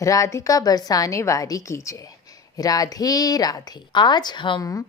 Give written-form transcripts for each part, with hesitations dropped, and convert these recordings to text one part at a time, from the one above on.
राधिका बरसाने वारी कीजिए। राधे राधे। आज हम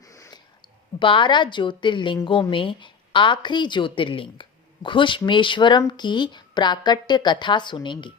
12 ज्योतिर्लिंगों में आखिरी ज्योतिर्लिंग घुश्मेश्वरम की प्राकट्य कथा सुनेंगे।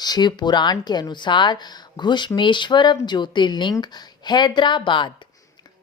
शिव पुराण के अनुसार घुश्मेश्वरम ज्योतिर्लिंग हैदराबाद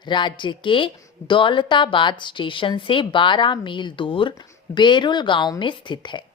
राज्य के दौलताबाद स्टेशन से 12 मील दूर बेरुल गांव में स्थित है।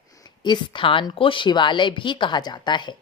इस स्थान को शिवालय भी कहा जाता है।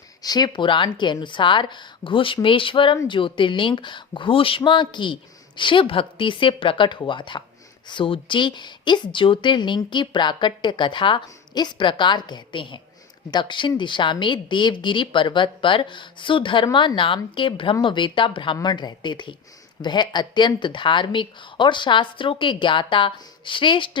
शिव पुराण के अनुसार घुश्मेश्वरम ज्योतिर्लिंग घुश्मा की शिव भक्ति से प्रकट हुआ था। सूत जी इस ज्योतिर्लिंग की प्राकट्य कथा इस प्रकार कहते हैं। दक्षिण दिशा में देवगिरी पर्वत पर सुधर्मा नाम के ब्रह्मवेता ब्राह्मण रहते थे। वह अत्यंत धार्मिक और शास्त्रों के ज्ञाता श्रेष्ठ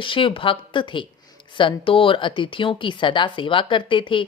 शिव भक्त थे। संतों और अतिथियों की सदा सेवा करते थे।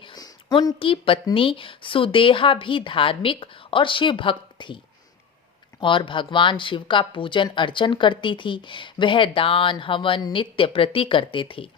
उनकी पत्नी सुदेहा भी धार्मिक और शिव भक्त थी और भगवान शिव का पूजन अर्चन करती थी। वह दान हवन नित्य प्रति करते थे।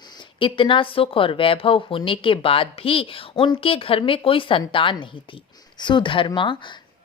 इतना सुख और वैभव होने के बाद भी उनके घर में कोई संतान नहीं थी। सुधर्मा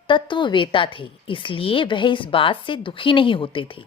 तत्ववेता थे, इसलिए वह इस बात से दुखी नहीं होते थे।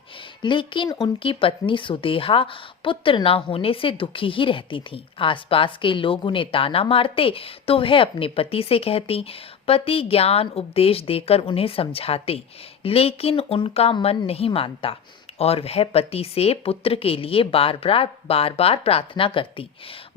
लेकिन उनकी पत्नी सुदेहा पुत्र न होने से दुखी ही रहती थी। आसपास के लोग उन्हें ताना मारते तो वह अपने पति से कहती। पति ज्ञान उपदेश देकर उन्हें समझाते, लेकिन उनका मन नहीं मानता और वह पति से पुत्र के लिए बार बार प्रार्थना करती।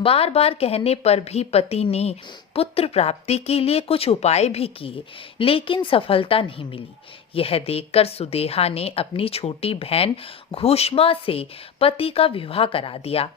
बार बार कहने पर भी पति ने पुत्र प्राप्ति के लिए कुछ उपाय भी किए, लेकिन सफलता नहीं मिली। यह देखकर सुदेहा ने अपनी छोटी बहन घुश्मा से पति का विवाह करा दिया।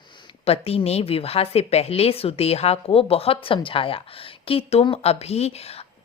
पति ने विवाह से पहले सुदेहा को बहुत समझाया कि तुम अभी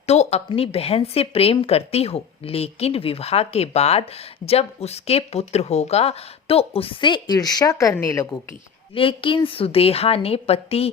तो अपनी बहन से प्रेम करती हो, लेकिन विवाह के बाद जब उसके पुत्र होगा तो उससे ईर्ष्या करने लगोगी। लेकिन सुदेहा ने पति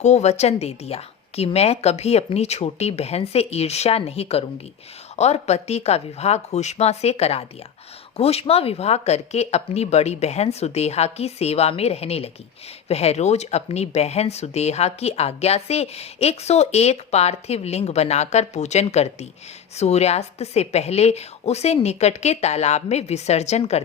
को वचन दे दिया कि मैं कभी अपनी छोटी बहन से ईर्ष्या नहीं करूंगी और पति का विवाह घुश्मा से करा दिया। घुश्मा विवाह करके अपनी बड़ी बहन सुदेहा की सेवा में रहने लगी। वह रोज अपनी बहन सुदेहा की आज्ञा से 101 पार्थिव लिंग बनाकर पूजन करती। सूर्यास्त से पहले उसे निकट के तालाब में विसर्जन कर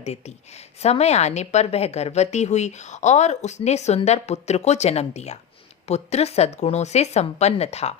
देती। समय आने पर वह गर्भवती हुई और उसने सुंदर पुत्र को जन्म दिया। पुत्र सद्गुणों से संपन्न था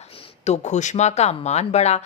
तो घुश्मा का मान बढ़ा।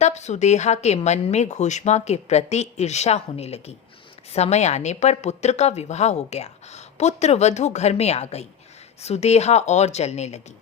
तब सुदेहा के मन में घुश्मा के प्रति ईर्ष्या होने लगी। समय आने पर पुत्र का विवाह हो गया। पुत्र वधू घर में आ गई। सुदेहा और जलने लगी।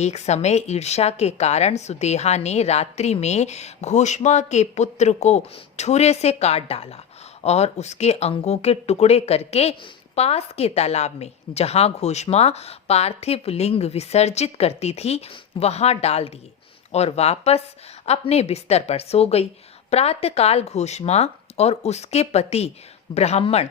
एक समय ईर्ष्या के कारण सुदेहा ने रात्रि में घुश्मा के पुत्र को छुरे से काट डाला और उसके अंगों के टुकड़े करके पास के तालाब में, जहां घुश्मा पार्थिव लिंग विसर्जित करती थी, वहां डाल दिए और वापस अपने बिस्तर पर सो गई। प्रातःकाल घुश्मा और उसके पति ब्राह्मण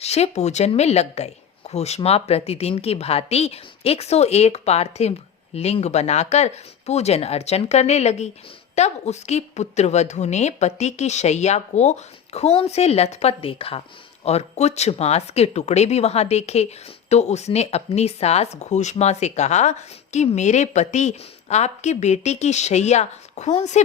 शिव पूजन में लग गए। घुश्मा प्रतिदिन की भांति 101 पार्थिव लिंग बनाकर पूजन अर्चन करने लगी। तब उसकी पुत्रवधू ने पति की शैया को खून से लथपथ देखा और कुछ मांस के टुकड़े भी वहां देखे तो उसने अपनी सास घुश्मा से कहा कि मेरे पति, आपकी बेटी की शैया खून से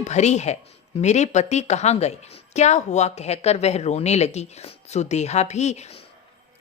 भरी है। मेरे पति कहाँ गए, क्या हुआ कहकर वह रोने लगी। सुदेहा भी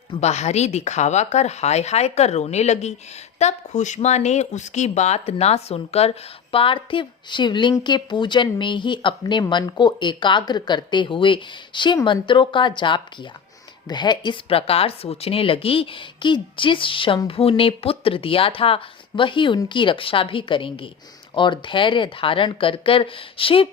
बाहरी दिखावा कर हाय हाय कर रोने लगी। तब घुश्मा ने उसकी बात ना सुनकर पार्थिव शिवलिंग के पूजन में ही अपने मन को एकाग्र करते हुए शिव मंत्रों का जाप किया। वह इस प्रकार सोचने लगी कि जिस शंभु ने पुत्र दिया था वही उनकी रक्षा भी करेंगे और धैर्य धारण कर कर शिव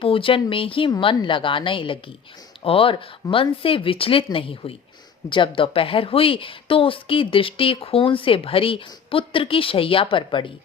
पूजन में ही मन लगाने लगी और मन से विचलित नहीं हुई। जब दोपहर हुई तो उसकी दृष्टि खून से भरी पुत्र की शैया पर पड़ी।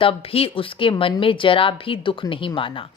तब भी उसके मन में जरा भी दुख नहीं माना।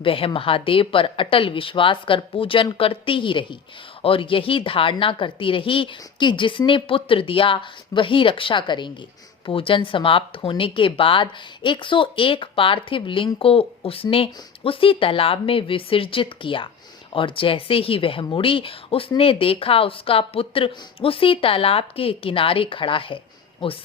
वह महादेव पर अटल विश्वास कर पूजन करती ही रही और यही धारणा करती रही कि जिसने पुत्र दिया वही रक्षा करेंगे। पूजन समाप्त होने के बाद 101 पार्थिव लिंग को उसने उसी तालाब में विसर्जित किया और जैसे ही वह मुड़ी उसने देखा उसका पुत्र उसी तालाब के किनारे खड़ा है उस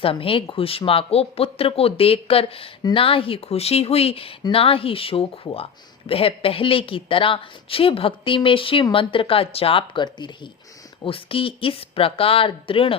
समय घुष्मा को पुत्र को देखकर ना ही खुशी हुई ना ही शोक हुआ। वह पहले की तरह शिव भक्ति में शिव मंत्र का जाप करती रही। उसकी इस प्रकार दृढ़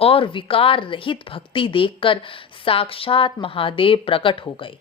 और विकार रहित भक्ति देखकर साक्षात महादेव प्रकट हो गए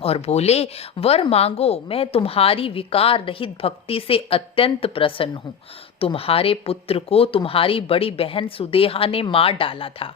और बोले, वर मांगो, मैं तुम्हारी विकार रहित भक्ति से अत्यंत प्रसन्न हूँ। तुम्हारे पुत्र को तुम्हारी बड़ी बहन सुदेहा ने मार डाला था।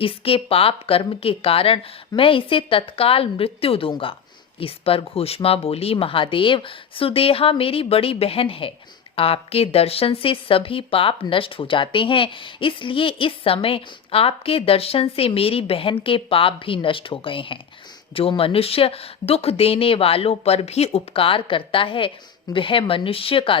इसके पाप कर्म के कारण मैं इसे तत्काल मृत्यु दूंगा। इस पर घुष्मा बोली, महादेव, सुदेहा मेरी बड़ी बहन है। आपके दर्शन से सभी पाप नष्ट हो जाते हैं, इसलिए इस समय आपके दर्शन से मेरी बहन के पाप भी नष्ट हो गए हैं। जो मनुष्य दुख देने वालों पर भी उपकार करता है, वह मनुष्य का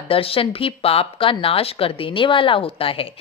दर्शन भी पाप का नाश कर देने वाला होता है।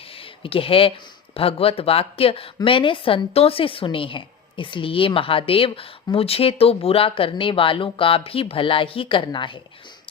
यह भगवत वाक्य मैंने संतों से सुने हैं। इसलिए महादेव, मुझे तो बुरा करने वालों का भी भला ही करना है।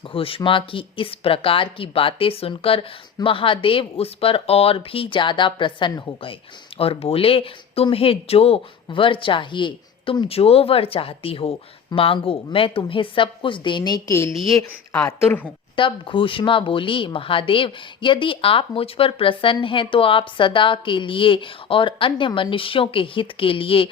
घुष्मा की इस प्रकार की बातें सुनकर महादेव उस पर और भी ज्यादा प्रसन्न हो गए और बोले, तुम्हें जो वर चाहिए, तुम जो वर चाहती हो मांगो, मैं तुम्हें सब कुछ देने के लिए आतुर हूँ। तब घुष्मा बोली, महादेव, यदि आप मुझ पर प्रसन्न हैं तो आप सदा के लिए और अन्य मनुष्यों के हित के लिए,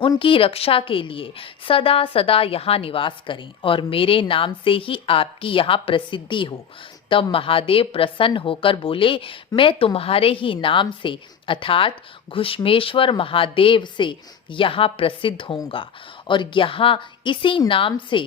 उनकी रक्षा के लिए सदा सदा यहाँ निवास करें और मेरे नाम से ही आपकी यहाँ प्रसिद्धि हो। तब महादेव प्रसन्न होकर बोले, मैं तुम्हारे ही नाम से अर्थात घुष्मेश्वर महादेव से यहाँ प्रसिद्ध होऊंगा और यहाँ इसी नाम से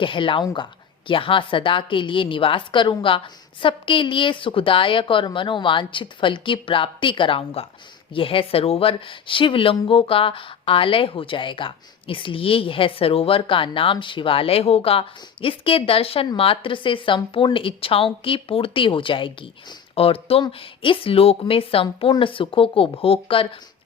कहलाऊंगा। यहाँ सदा के लिए निवास करूंगा, सबके लिए सुखदायक और मनोवांछित फल की प्राप्ति कराऊंगा। यह सरोवर शिवलिंगों का आलय हो जाएगा, इसलिए यह सरोवर का नाम शिवालय होगा। इसके दर्शन मात्र से संपूर्ण इच्छाओं की पूर्ति हो जाएगी और तुम इस लोक में संपूर्ण सुखों को भोग कर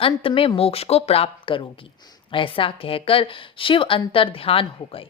अंत में मोक्ष को प्राप्त करोगी। ऐसा कहकर शिव अंतर ध्यान हो गए।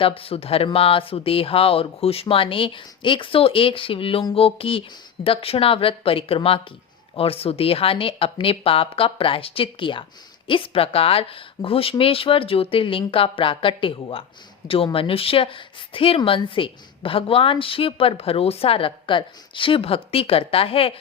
तब सुधर्मा, सुदेहा और घुष्मा ने 101 शिवलिंगों की दक्षिणाव्रत परिक्रमा की और सुदेहा ने अपने पाप का प्रायश्चित किया। इस प्रकार घुष्मेश्वर ज्योतिर्लिंग का प्राकट्य हुआ। जो मनुष्य स्थिर मन से भगवान शिव पर भरोसा रखकर शिव भक्ति करता है,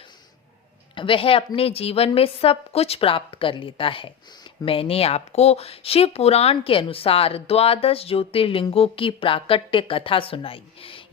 वह अपने जीवन में सब कुछ प्राप्त कर लेता है। मैंने आपको शिव पुराण के अनुसार 12 ज्योतिर्लिंगों की प्राकट्य कथा सुनाई।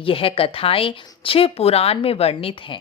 यह कथाएं शिव पुराण में वर्णित हैं।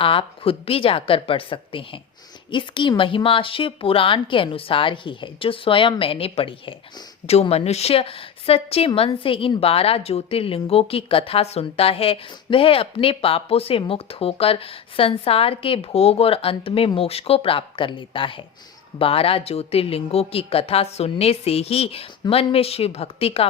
आप खुद भी जाकर पढ़ सकते हैं। इसकी महिमा शिव पुराण के अनुसार ही है, जो स्वयं मैंने पढ़ी है। जो मनुष्य सच्चे मन से इन 12 ज्योतिर्लिंगों की कथा सुनता है, वह अपने पापों से मुक्त होकर संसार के भोग और अंत में मोक्ष को प्राप्त कर लेता है। 12 ज्योतिर्लिंगों की कथा सुनने से ही मन में शिव भक्ति का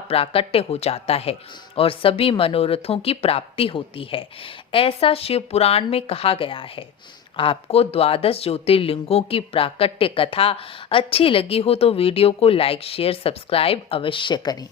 प्राकट्य हो जाता है और सभी मनोरथों की प्राप्ति होती है। ऐसा शिव पुराण में कहा गया है। आपको 12 ज्योतिर्लिंगों की प्राकट्य कथा अच्छी लगी हो तो वीडियो को लाइक, शेयर, सब्सक्राइब अवश्य करें।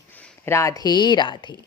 राधे राधे।